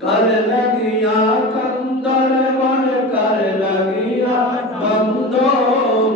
कर लगिया कंदर मन कर लगिया बंदो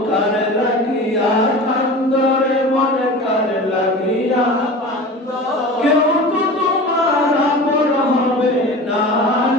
कर लगिया कंदर मन कर लगिया बंदो क्यों तो तुम्हारा मन होवे ना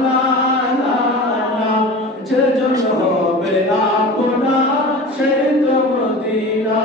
ना ना ना যেজন হবে আপনা সেই তো মদিনা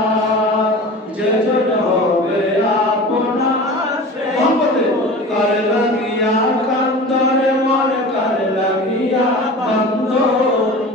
যেজন হবে আপনা সেই कर लगिया कंदर मन कर लगिया बंदो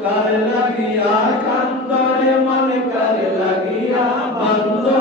कर लगिया कंदर मन कर लगिया बंदो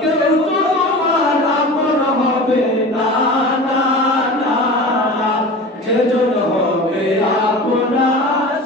क्यों तुम्हारा मन होवे ना ना ना যেজন হবে আপনা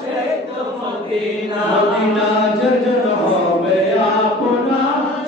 সেই তো মদিনা মদিনা যেজন হবে আপনা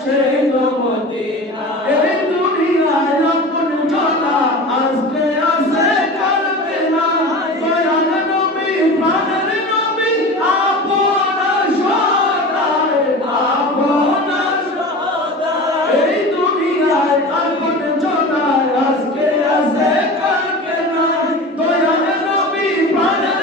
সেই তো মদিনা এই দুনিয়ায় আপন জানা আজকে আছে কালকে নাই দয়াল নবী প্রাণের নবী আপনা সদায় আপনা সদায় এই দুনিয়ায় আপন জানা আজকে আছে কালকে নাই দয়াল নবী প্রাণের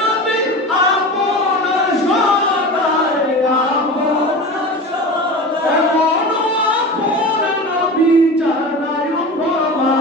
নবী আপনা সদায় আপনা সদায় এমন আপন নবী জানায় উপমা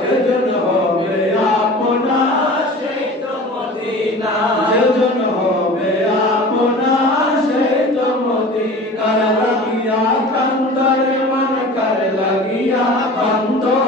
যেজন হবে আপনা সেই তো মদিনা যেজন হবে আপনা সেই তো মদিনা कर लगिया कंदर मन कर लगिया बंदो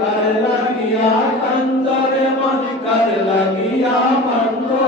कर लगिया कंदर मन कर लगिया बंदो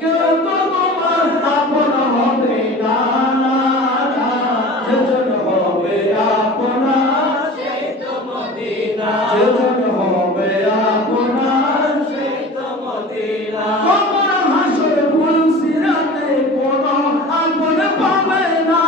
क्यों तो তোমার আপন হবে না না না যেজন হবে আপনা সেই তো মদিনা যেজন হবে আপনা সেই তো মদিনা কবর হাসর ফুলসিরাতে কোনো আপন পাবে না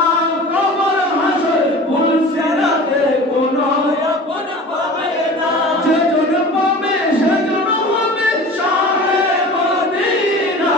কবর হাসর ফুলসিরাতে কোনো আপন পাবে না যেজন পাবে সেজন হবে শাহে মদিনা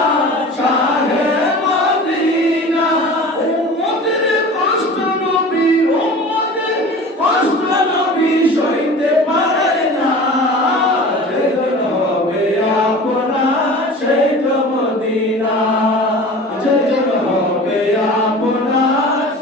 শাহে মদিনা উম্মতের কষ্ট নবী উম্মতের কষ্ট নবী সইতে পারে না যেজন হবে আপনা সেই তো মদিনা যেজন হবে আপনা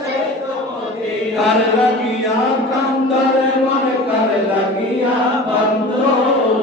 সেই তো মদিনা कर लगिया कंदर मन कर लगिया बंदो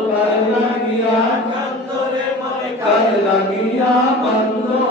कर लगिया कंदर मन कर लगिया बंदो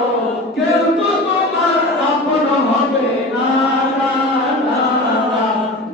क्यों तो তোমার আপন হবে না না না না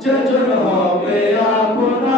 যেজন হবে আপনা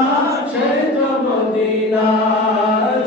সেই তো মদিনা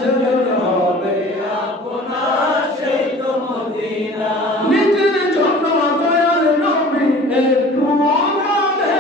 যেজন হবে আপনা সেই তো মদিনা নিজের জন্য দয়াল নবী একটু কাঁদে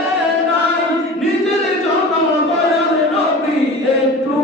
নাই নিজের জন্য দয়াল নবী একটু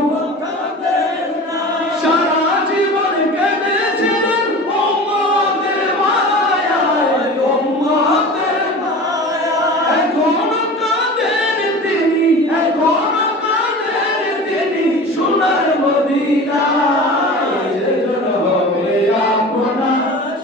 কাঁদে নাই সারা জীবন কেঁদেছিলেন উম্মতের মায়ায় উম্মতের মায়ায় এখনো কাঁদেন তিনি এখনো কাঁদেন তিনি সোনার মদিনায় যেজন হবে আপনা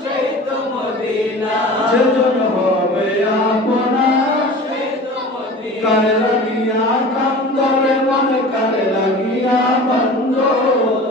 সেই তো মদিনা যেজন হবে আপনা সেই তো মদিনা कर लगिया कंदर मन कर लगिया बंदो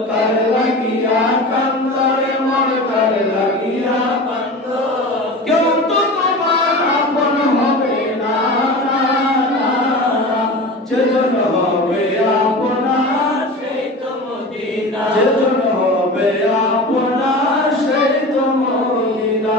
कर लगिया कंदर मन कर लगिया बंदो क्यों तो তোমার আপন হবে না না না যেজন হবে আপনা সেই তো মদিনা যেজন হবে আপনা সেই তো মদিনা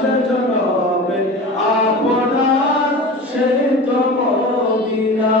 যেজন হবে আপনা সেই তো মদিনা